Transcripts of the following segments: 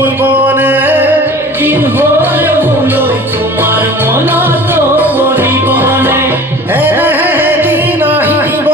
পরিবনে দিন হলে ভুলই তোমার মন তো পরিবনে দিন আহিব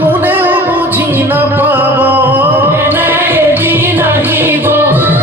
কোনেও বুঝি না পাব দিন আহিব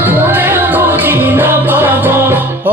কোনেও বুঝি না পাব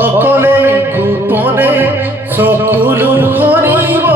অকলে গোপনে সকলো হৰিব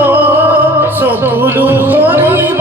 সকলো হৰিব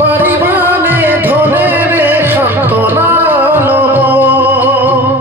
পাৰিবানে ধনেৰে সান্তনা ল'ব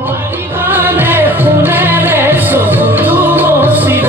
পাৰিবানে সোণেৰে চকুলো মচিব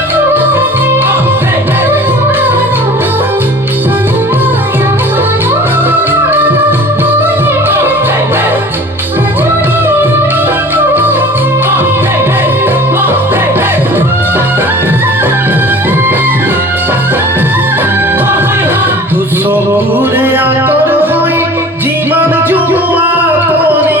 চকুৰে আঁতৰ হৈ যিমান জোৱা কৰি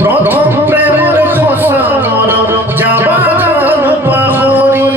প্ৰথম প্ৰেমৰ সঁচা মনত যাবা জানো পাহৰি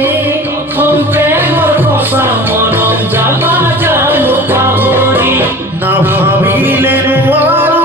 প্ৰথম প্ৰেমৰ সঁচা মনত যাবা জানো পাহৰি নাভাবিলে নোৱাৰো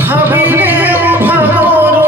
ভাবিলেও ভাগৰো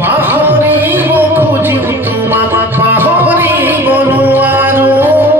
পাহৰিব খুজিও তোমাক পাহৰিব নোৱাৰো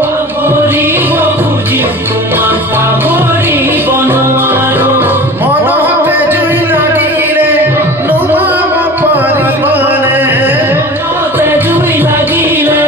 পাহৰিব খুজিও তোমাক পাহৰিব নোৱাৰো মনতে জুই লাগিলে নুমাব পাৰিবানে মনতে জুই লাগিলে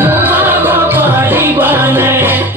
নুমাব পাৰিবানে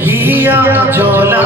হিয়া জ্বলা